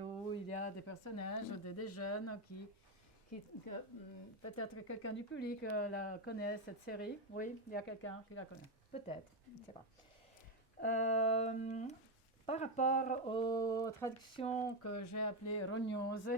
où il y a des personnages, des jeunes qui peut-être quelqu'un du public la connaît, cette série. Oui, il y a quelqu'un qui la connaît. Peut-être, je ne sais pas. Par rapport aux traductions que j'ai appelées rognose,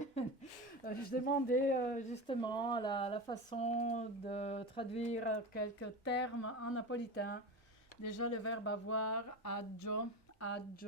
je demandais justement la façon de traduire quelques termes en napolitain. Déjà le verbe avoir, aggio,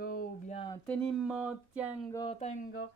ou bien tenimmo, tiengo, tengo.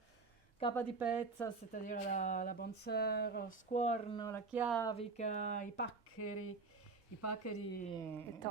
capa di pezza, c'est-à-dire la bonne sœur, scuorno, la chiavica, i paccheri,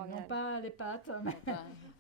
non pas les pattes, mais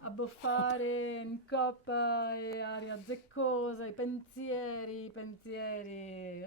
abboffare in coppa et aria zeccosa, i pensieri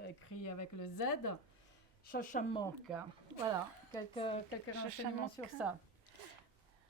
écrit avec le Z, Shoshamocca. Voilà, quelques renseignements sur ça.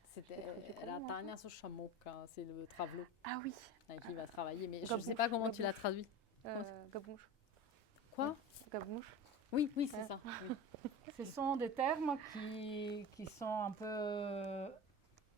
C'était la Tania Soshamocca, c'est le travelot Ah oui. avec qui il va travailler, mais je ne Gabouche, sais pas comment tu l'as traduit. Gabouche. Quoi? Gabouche. Oui, c'est ça. Oui. Ce sont des termes qui sont un peu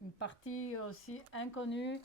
une partie aussi inconnue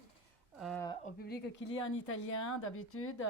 au public qui lit en italien d'habitude.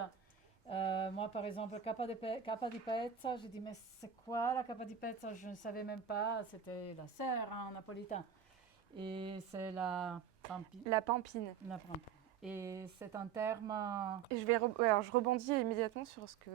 Moi, par exemple, capa di pezza, j'ai dit, mais c'est quoi la capa di pezza? Je ne savais même pas, c'était la sœur en napolitain. Et c'est la pampine. La pampine. Et c'est un terme... Et je rebondis immédiatement sur ce que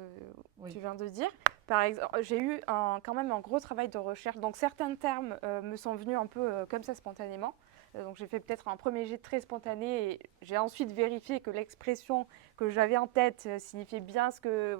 tu viens de dire. Par exemple, j'ai eu quand même un gros travail de recherche. Donc certains termes me sont venus un peu comme ça spontanément. Donc j'ai fait peut-être un premier jet très spontané et j'ai ensuite vérifié que l'expression que j'avais en tête signifiait bien ce que,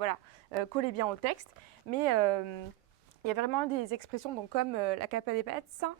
collait bien au texte. Mais il y a vraiment des expressions donc, comme la capa di pezza.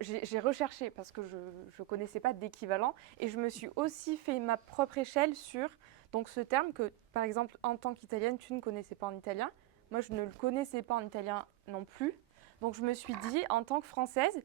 J'ai recherché parce que je ne connaissais pas d'équivalent et je me suis aussi fait ma propre échelle sur donc, ce terme que, par exemple, en tant qu'italienne, tu ne connaissais pas en italien. Moi, je ne le connaissais pas en italien non plus. Donc, je me suis dit, en tant que Française,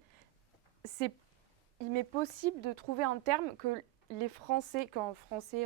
il m'est possible de trouver un terme que les Français, qu'un Français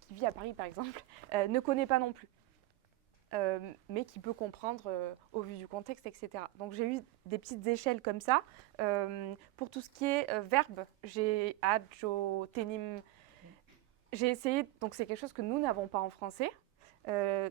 qui vit à Paris, par exemple, ne connaît pas non plus. Mais qui peut comprendre au vu du contexte, etc. Donc j'ai eu des petites échelles comme ça. Pour tout ce qui est verbe, j'ai agio, tenim. J'ai essayé, donc c'est quelque chose que nous n'avons pas en français.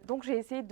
Donc j'ai essayé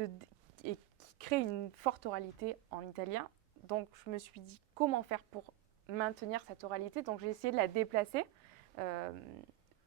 qui crée une forte oralité en italien. Donc je me suis dit comment faire pour maintenir cette oralité. Donc j'ai essayé de la déplacer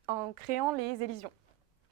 en créant les élisions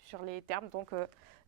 sur les termes. Donc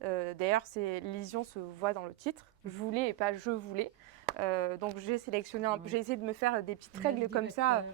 d'ailleurs, l'élision se voit dans le titre. Je voulais et pas je voulais. Donc j'ai sélectionné j'ai essayé de me faire des petites règles comme ça.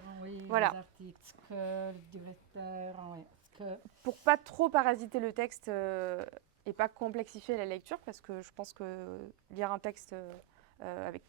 Voilà. Les articles, le directeur, pour pas trop parasiter le texte et pas complexifier la lecture, parce que je pense que lire un texte avec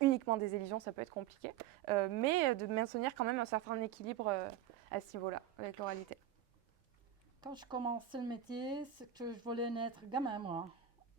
uniquement des élisions, ça peut être compliqué. Mais de maintenir quand même un certain équilibre à ce niveau-là, avec l'oralité. Quand je commençais le métier, c'est que je voulais naître gamin, moi.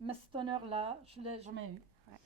Mais cet honneur-là, je ne l'ai jamais eu. Ouais.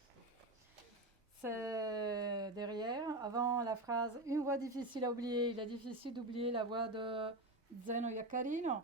C'est derrière, avant la phrase « Une voix difficile à oublier », il est difficile d'oublier la voix de Zeno Iaccarino.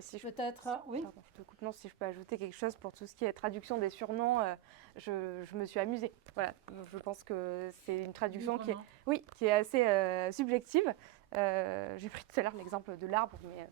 Si oui. Pardon, je te coupe. Non, si je peux ajouter quelque chose pour tout ce qui est traduction des surnoms, je me suis amusée. Voilà, je pense que c'est une traduction qui est assez subjective. J'ai pris tout à l'heure l'exemple de l'arbre, mais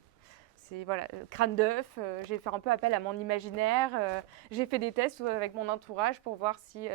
c'est crâne d'œuf. J'ai fait un peu appel à mon imaginaire. J'ai fait des tests avec mon entourage pour voir si,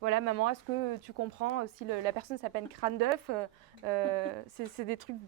maman, est-ce que tu comprends si la personne s'appelle crâne d'œuf. C'est des trucs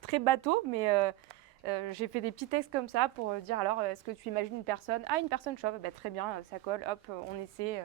très bateaux, mais j'ai fait des petits textes comme ça pour dire alors, est-ce que tu imagines une personne chauve, très bien, ça colle, hop, on essaie.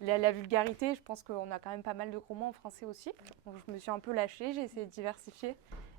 La vulgarité, je pense qu'on a quand même pas mal de gros mots en français aussi. Donc je me suis un peu lâchée, j'ai essayé de diversifier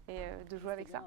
et de jouer avec ça.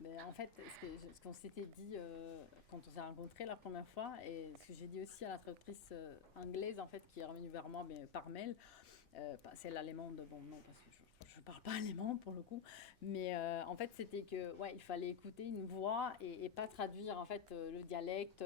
Mais en fait, ce qu'on s'était dit quand on s'est rencontrés la première fois, et ce que j'ai dit aussi à la traductrice anglaise en fait, qui est revenue vers moi par mail, celle allemande, bon non parce que je parle pas allemand pour le coup, mais en fait c'était que il fallait écouter une voix et pas traduire en fait le dialecte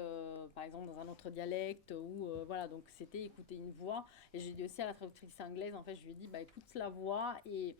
par exemple dans un autre dialecte ou donc c'était écouter une voix. Et j'ai dit aussi à la traductrice anglaise, en fait je lui ai dit écoute la voix et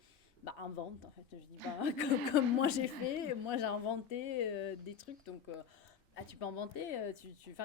invente en fait. Je dis comme moi j'ai fait, moi j'ai inventé des trucs, donc tu peux inventer,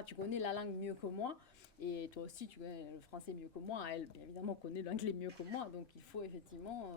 tu connais la langue mieux que moi. Et toi aussi, tu connais le français mieux que moi. Elle, bien évidemment, connaît l'anglais mieux que moi. Donc, il faut effectivement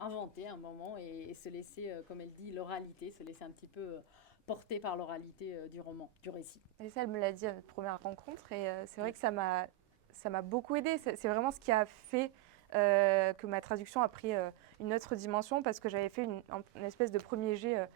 inventer un moment et se laisser, comme elle dit, l'oralité, se laisser un petit peu porter par l'oralité du roman, du récit. Et ça, elle me l'a dit à notre première rencontre. Et c'est vrai que ça m'a beaucoup aidée. C'est vraiment ce qui a fait que ma traduction a pris une autre dimension, parce que j'avais fait une espèce de premier jet,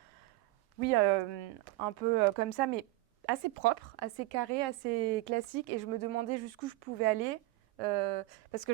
un peu comme ça, mais assez propre, assez carré, assez classique, et je me demandais jusqu'où je pouvais aller, parce que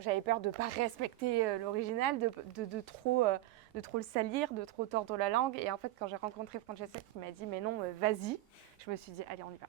j'avais peur de ne pas respecter l'original, de trop de trop le salir, de trop tordre la langue. Et en fait, quand j'ai rencontré Francesca qui m'a dit « mais non, vas-y », je me suis dit « allez, on y va ».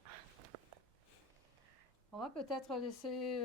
On va peut-être laisser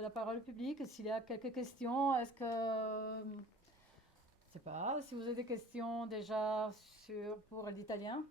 la parole au public s'il y a quelques questions. Est-ce que, je ne sais pas, si vous avez des questions déjà pour l'italien?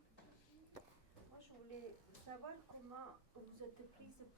Moi, je voulais savoir comment vous êtes prise pour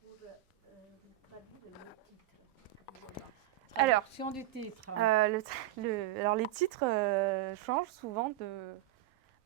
traduire le titre. Alors, Traduction du titre. Alors les titres changent souvent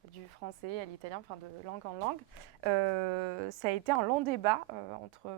du français à l'italien, enfin de langue en langue. Ça a été un long débat entre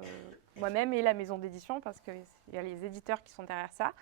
moi-même et la maison d'édition, parce qu'il y a les éditeurs qui sont derrière ça.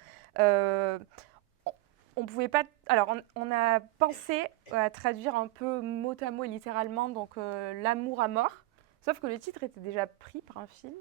On pouvait pas. Alors, on a pensé à traduire un peu mot à mot et littéralement, donc l'amour à mort. Sauf que le titre était déjà pris par un film,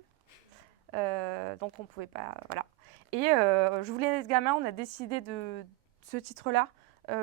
donc on pouvait pas. Voilà. Et Je voulais être gamin, on a décidé de ce titre-là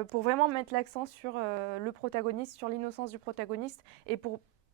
pour vraiment mettre l'accent sur le protagoniste, sur l'innocence du protagoniste, et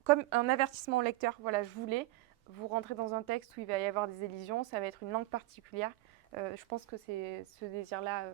comme un avertissement au lecteur. Voilà, je voulais vous rentrer dans un texte où il va y avoir des élisions, ça va être une langue particulière. Je pense que c'est ce désir-là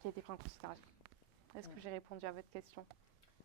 qui a été pris en considération. Est-ce que j'ai répondu à votre question?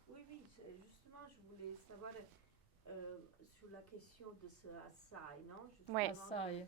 Oui, justement, je voulais savoir sur la question de ce assai, non? Justement, Oui. Assai.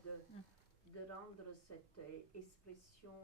De rendre cette expression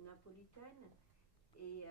napolitaine et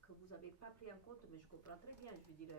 que vous n'avez pas pris en compte, mais je comprends très bien. Je veux dire,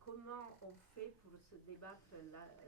comment on fait pour se débattre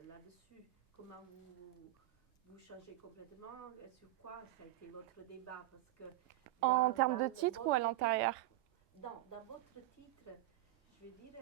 là-dessus? Comment vous changez complètement? Sur quoi ça a été votre débat? Parce que En termes de titre ou à l'intérieur? Dans votre titre, je veux dire,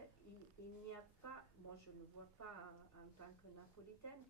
il n'y a pas, moi je ne vois pas en tant que napolitaine,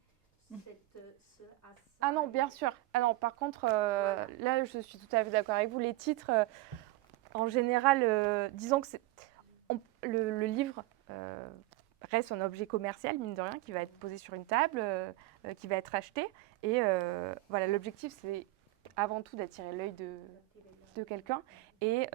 ce assai. Ah non, bien sûr. Ah non, par contre, là, je suis tout à fait d'accord avec vous. Les titres, en général, disons que le livre reste un objet commercial, mine de rien, qui va être posé sur une table, qui va être acheté. Et voilà, l'objectif, c'est avant tout d'attirer l'œil de quelqu'un. Et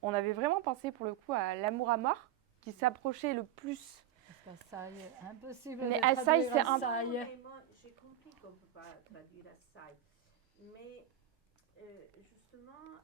on avait vraiment pensé, pour le coup, à l'amour à mort, qui s'approchait le plus. Assai, impossible Mais de assai, traduire c'est assai. Moi, j'ai compris qu'on ne peut pas traduire assai. Mais justement,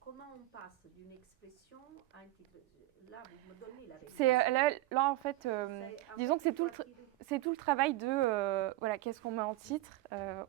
comment on passe d'une expression à un titre? Là, vous me donnez la réponse. Là, en fait, disons que c'est tout le travail de voilà, qu'est-ce qu'on met en titre,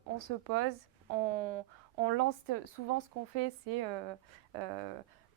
on se pose, on lance. Souvent, ce qu'on fait, c'est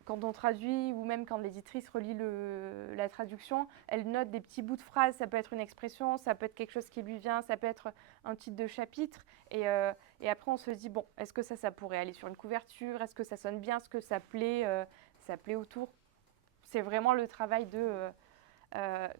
quand on traduit ou même quand l'éditrice relit la traduction, elle note des petits bouts de phrases. Ça peut être une expression, ça peut être quelque chose qui lui vient, ça peut être un titre de chapitre. Et après, on se dit, bon, est-ce que ça pourrait aller sur une couverture? Est-ce que ça sonne bien? Est-ce que ça plaît autour? C'est vraiment le travail de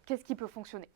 qu'est-ce qui peut fonctionner.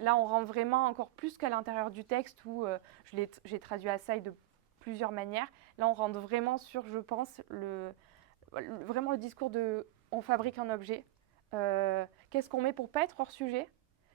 Là, on rentre vraiment encore plus qu'à l'intérieur du texte où j'ai traduit assai de plusieurs manières. Là, on rentre vraiment sur, je pense, vraiment le discours de on fabrique un objet. Qu'est-ce qu'on met pour ne pas être hors sujet,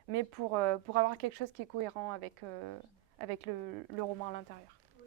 mais pour avoir quelque chose qui est cohérent avec le roman à l'intérieur. Oui,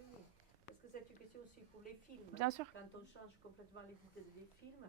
parce que c'est une question aussi pour les films. Bien sûr. Quand on change complètement les titres des films,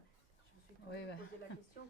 je me suis toujours posé la question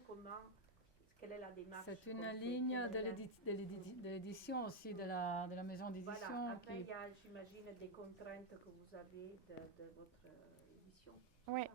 quelle est la démarche? C'est une ligne de l'édition aussi, de la maison d'édition. Voilà, après il y a, j'imagine, des contraintes que vous avez de votre édition. Oui.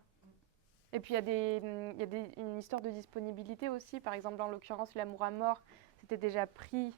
Et puis il y a une histoire de disponibilité aussi. Par exemple, dans l'occurrence, L'amour à mort, c'était déjà pris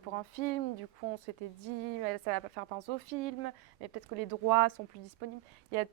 pour un film. Du coup, on s'était dit, ça va pas faire penser au film, mais peut-être que les droits sont plus disponibles. Il y a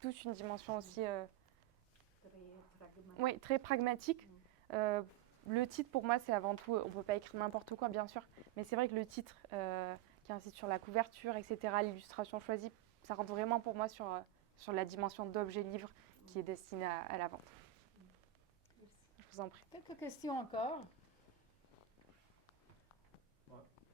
toute une dimension aussi très pragmatique. Le titre, pour moi, c'est avant tout, on ne peut pas écrire n'importe quoi, bien sûr, mais c'est vrai que le titre qui insiste sur la couverture, etc., l'illustration choisie, ça rentre vraiment pour moi sur la dimension d'objet livre qui est destiné à la vente. Je vous en prie. Quelques questions encore?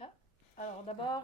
Ah, alors d'abord,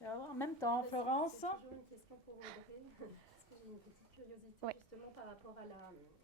en même temps, Florence. C'est toujours une question pour Audrey, parce que j'ai une petite curiosité justement par rapport à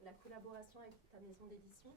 la collaboration avec ta maison d'édition.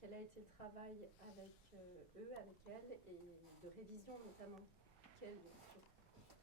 Quel a été le travail avec eux, avec elle, et de révision notamment?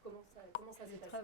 Comment ça s'est passé?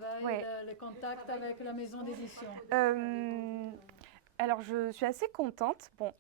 Le contact avec la maison d'édition. Alors, je suis assez contente. Bon,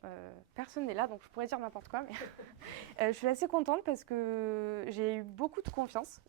personne n'est là, donc je pourrais dire n'importe quoi, mais je suis assez contente parce que j'ai eu beaucoup de confiance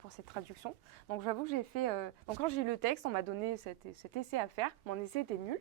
pour cette traduction. Donc, j'avoue que j'ai fait... Donc, quand j'ai eu le texte, on m'a donné cet essai à faire. Mon essai était nul,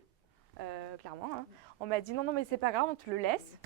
clairement. Hein. On m'a dit, non, non, mais c'est pas grave, on te le laisse.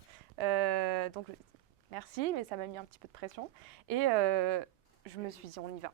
Donc, merci, mais ça m'a mis un petit peu de pression. Et je me suis dit, on y va.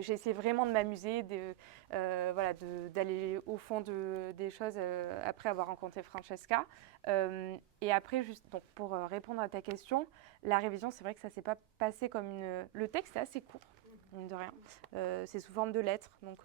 J'ai essayé vraiment de m'amuser, voilà, d'aller au fond des choses après avoir rencontré Francesca. Et après, juste donc, pour répondre à ta question, la révision, c'est vrai que ça ne s'est pas passé comme une... Le texte est assez court, mine de rien. C'est sous forme de lettres. Donc,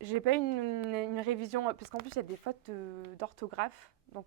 j'ai pas eu une révision, parce qu'en plus, il y a des fautes d'orthographe. Donc,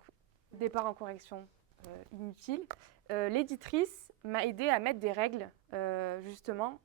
départ en correction inutile. L'éditrice m'a aidée à mettre des règles, justement,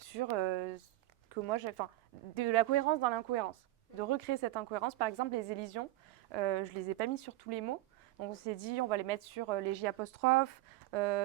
sur que moi j'ai, enfin, de la cohérence dans l'incohérence, de recréer cette incohérence. Par exemple, les élisions, je les ai pas mis sur tous les mots. Donc on s'est dit, on va les mettre sur les J apostrophes,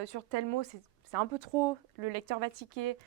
sur tel mot, c'est un peu trop, le lecteur va tiquer.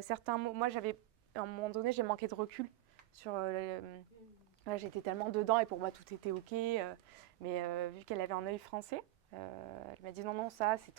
Certains mots, moi j'avais, à un moment donné, j'ai manqué de recul sur... voilà, j'étais tellement dedans et pour moi tout était ok. Mais vu qu'elle avait un œil français, elle m'a dit non, non, ça c'est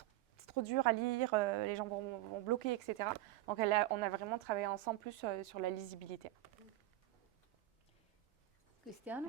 trop dur à lire, les gens vont bloquer, etc. Donc on a vraiment travaillé ensemble plus sur la lisibilité. Christiane?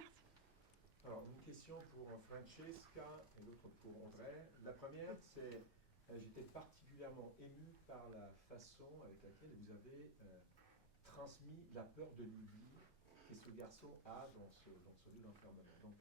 Alors, une question pour Francesca et l'autre pour Audrey. La première, c'est j'étais particulièrement ému par la façon avec laquelle vous avez transmis la peur de l'oubli que ce garçon a dans ce lieu d'enfermement. Donc,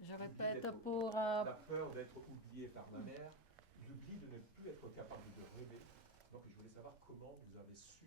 Je répète pour... la peur d'être oublié par la mère, l'oubli de ne plus être capable de rêver. Donc, je voulais savoir comment vous avez su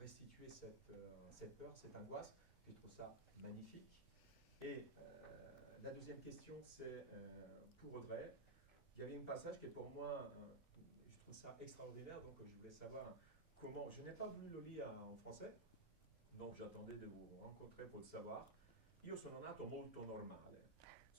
restituer cette peur, cette angoisse. Je trouve ça magnifique. Et la deuxième question, c'est pour Audrey. Il y avait un passage qui est pour moi, je trouve ça extraordinaire, donc je voulais savoir comment... Je n'ai pas voulu le lire en français, donc j'attendais de vous rencontrer pour le savoir. Io sono nato molto normale,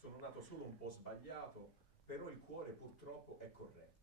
sono nato solo un po' sbagliato, però il cuore purtroppo è corretto.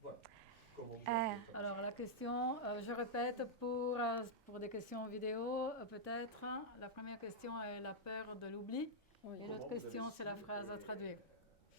Voilà. Alors la question, je répète pour des questions vidéo, peut-être. La première question est la peur de l'oubli. Oui. Et l'autre question, c'est la phrase à traduire.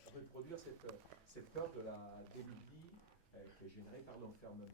Reproduire cette peur de l'oubli qui est générée par l'enfermement.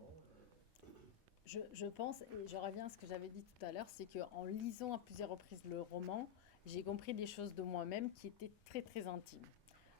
Je pense, et je reviens à ce que j'avais dit tout à l'heure, c'est qu'en lisant à plusieurs reprises le roman, j'ai compris des choses de moi-même qui étaient très très intimes.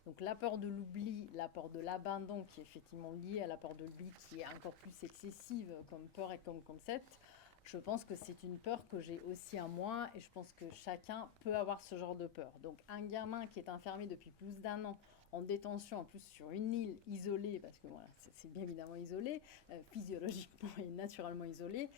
Donc la peur de l'oubli, la peur de l'abandon qui est effectivement liée à la peur de l'oubli qui est encore plus excessive comme peur et comme concept, je pense que c'est une peur que j'ai aussi en moi et je pense que chacun peut avoir ce genre de peur. Donc un gamin qui est enfermé depuis plus d'1 an en détention, en plus sur une île isolée, parce que voilà, c'est bien évidemment isolé, physiologiquement et naturellement isolé,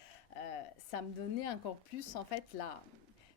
ça me donnait encore plus en fait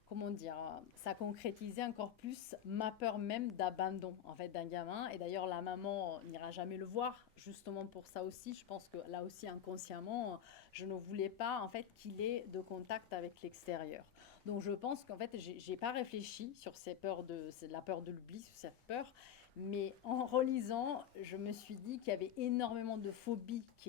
comment dire, ça concrétisait encore plus ma peur même d'abandon en fait d'un gamin. Et d'ailleurs la maman n'ira jamais le voir justement pour ça aussi. Je pense que là aussi inconsciemment je ne voulais pas en fait qu'il ait de contact avec l'extérieur. Donc je pense qu'en fait j'ai pas réfléchi sur ces peurs la peur de l'oubli, sur cette peur. Mais en relisant, je me suis dit qu'il y avait énormément de phobies qui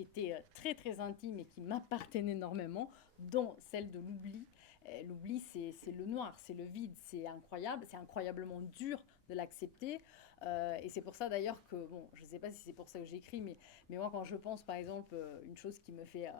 étaient très très intimes et qui m'appartenaient énormément, dont celle de l'oubli. L'oubli, c'est le noir, c'est le vide, c'est incroyable, c'est incroyablement dur de l'accepter. Et c'est pour ça d'ailleurs que, bon, je ne sais pas si c'est pour ça que j'écris, mais moi quand je pense par exemple, une chose qui me fait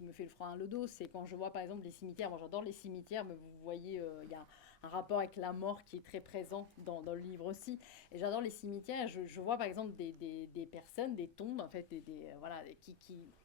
le froid dans le dos, c'est quand je vois par exemple les cimetières. Moi j'adore les cimetières, mais vous voyez, il y a un rapport avec la mort qui est très présent dans le livre aussi. Et j'adore les cimetières. Je vois par exemple des personnes, des tombes en fait, voilà,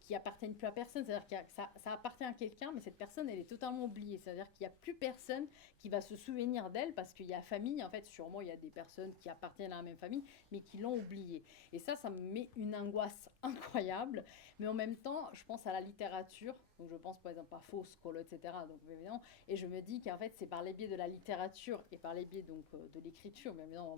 qui appartiennent plus à personne. C'est-à-dire que ça appartient à quelqu'un, mais cette personne elle est totalement oubliée. C'est-à-dire qu'il n'y a plus personne qui va se souvenir d'elle parce qu'il y a famille. En fait, sûrement il y a des personnes qui appartiennent à la même famille, mais qui l'ont oubliée. Et ça me met une angoisse incroyable. Mais en même temps, je pense à la littérature. Donc je pense par exemple à Faust, Colo, etc. Donc, évidemment, et je me dis qu'en fait c'est par les biais de la littérature et par les biais donc de l'écriture. Mais évidemment,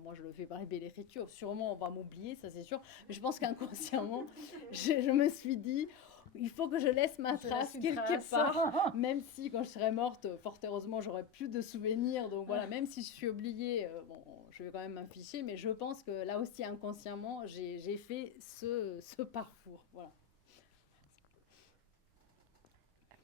moi je le fais par les biais de l'écriture. Sûrement on va m'oublier, ça c'est sûr. Mais je pense qu'inconsciemment, je me suis dit, il faut que je laisse ma trace quelque part. Même si quand je serai morte, fort heureusement, j'aurai plus de souvenirs. Donc voilà, même si je suis oubliée, bon, je vais quand même m'afficher. Mais je pense que là aussi inconsciemment, j'ai fait ce parcours. Voilà.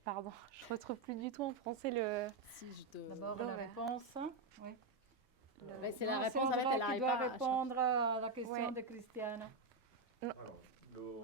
Pardon, je retrouve plus du tout en français le... Si je te... D'abord la réponse. Oui. Ouais, c'est la Non, réponse, en fait, Andrea elle qui n'arrive doit pas à répondre à la question Ouais. de Cristiana. Alors,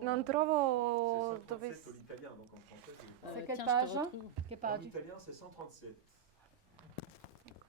Non trovo c'est dove... 137 en italien, donc en français. C'est quelle tiens, page? je te retrouve. Che En page? italien, c'est 137.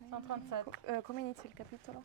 137. Come inizia il capitolo?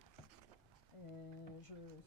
Je suis...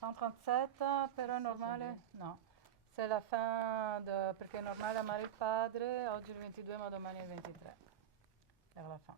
137, però è normale? No. C'est la fin de... perché è normale amare il padre, oggi il 22 ma domani il 23. Vers la fin.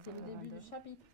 C'est le début du chapitre.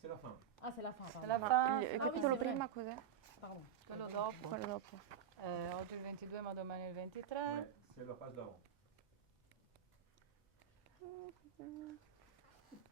C'est la fin. Ah, c'est la fin, C'est pardon. la Ma fin. il oui, capitolo c'est vrai. prima cos'è? Pardon. Quello dopo. Quello dopo. Oggi il 22 ma domani il 23. Ouais, c'est la page d'avant.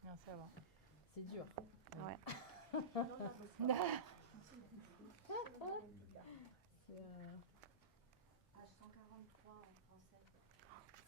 Non, c'est bon. C'est dur. Ouais. C'est, Page 143 en français.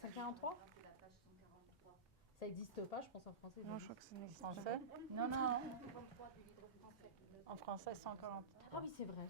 143 C'est la page 143. Ça n'existe pas, je pense, en français. Non, je crois que ça n'existe pas. Français? Non, non. 143 du livre français. En français, 140. Ah oui, c'est vrai.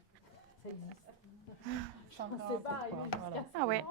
Ça existe. 143, C'est pas arrivé jusqu'à voilà. ça. Ah ouais.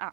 Ah,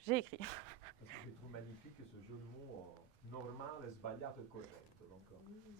j'ai écrit. Parce que je trouve magnifique que ce jeu de mots normal e sbagliato e corretto. Donc,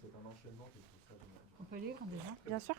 c'est un enchaînement que je trouve très génial. On peut lire déjà? Bien sûr.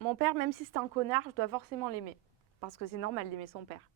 Mon père, même si c'était un connard, je dois forcément l'aimer. Parce que c'est normal d'aimer son père.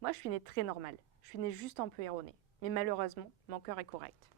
Moi, je suis née très normale. Je suis née juste un peu erronée. Mais malheureusement, mon cœur est correct.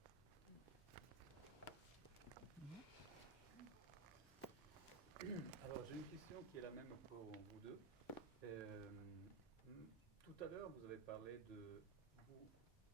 Alors, j'ai une question qui est la même pour vous deux. Tout à l'heure, vous avez parlé de vous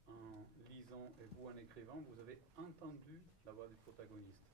en lisant et vous en écrivant, vous avez entendu la voix du protagoniste.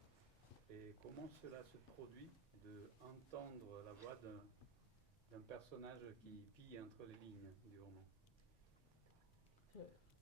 Et comment cela se produit d'entendre la voix d'un personnage qui pille entre les lignes du roman?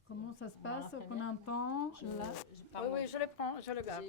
Comment ça se Voilà, passe très qu'on bien. entend là? pardon. Oui, je le prends, je le garde.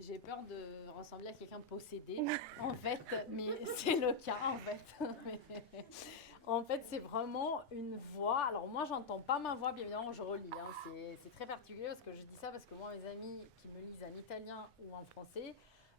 J'ai peur de ressembler à quelqu'un de possédé, en fait, mais c'est le cas, en fait. En fait, c'est vraiment une voix. Alors, moi, j'entends pas ma voix, bien évidemment, je relis. Hein. C'est très particulier parce que je dis ça parce que moi, mes amis qui me lisent en italien ou en français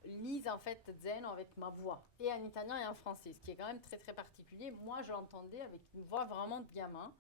lisent en fait Zeno avec ma voix, et en italien et en français, ce qui est quand même très très particulier. Moi, je l'entendais avec une voix vraiment de gamin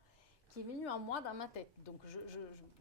qui est venue en moi dans ma tête. Donc,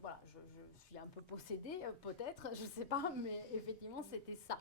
voilà, je suis un peu possédée, peut-être, je sais pas, mais effectivement, c'était ça.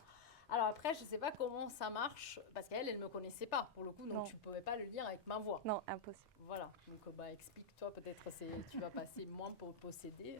Alors après, je sais pas comment ça marche, parce qu'elle, elle me connaissait pas, pour le coup, donc Non. tu pouvais pas le lire avec ma voix. Non, impossible. Voilà, donc bah, explique-toi, peut-être tu vas passer moins pour posséder.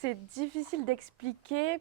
C'est difficile d'expliquer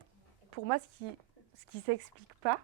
pour moi ce qui s'explique pas.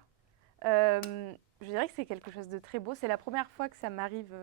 Je dirais que c'est quelque chose de très beau. C'est la première fois que ça m'arrive,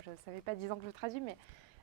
je ne savais pas 10 ans que je traduis, mais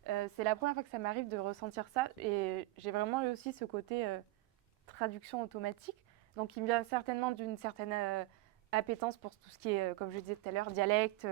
c'est la première fois que ça m'arrive de ressentir ça. Et j'ai vraiment eu aussi ce côté traduction automatique, donc qui me vient certainement d'une certaine appétence pour tout ce qui est, comme je disais tout à l'heure, dialecte.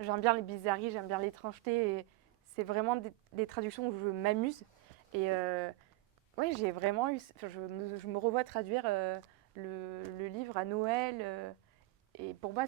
J'aime bien les bizarreries, j'aime bien l'étrangeté. Et c'est vraiment des traductions où je m'amuse. Et ouais, j'ai vraiment eu. Je me revois traduire le livre à Noël. Et pour moi,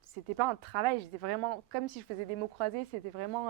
c'était pas un travail. J'étais vraiment comme si je faisais des mots croisés. C'était vraiment.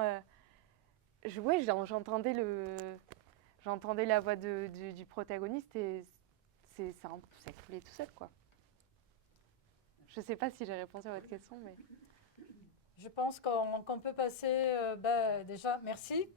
Ouais, j'entendais la voix du protagoniste et ça coulait tout seul, quoi. Je sais pas si j'ai répondu à votre question, mais. Je pense qu'on peut passer, déjà, merci.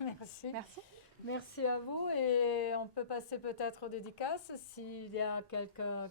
Merci. Merci. Merci à vous, et on peut passer peut-être aux dédicaces s'il y a quelqu'un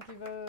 qui veut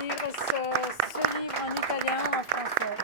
lire ce livre en italien ou en français.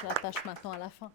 Je l'attache maintenant à la fin.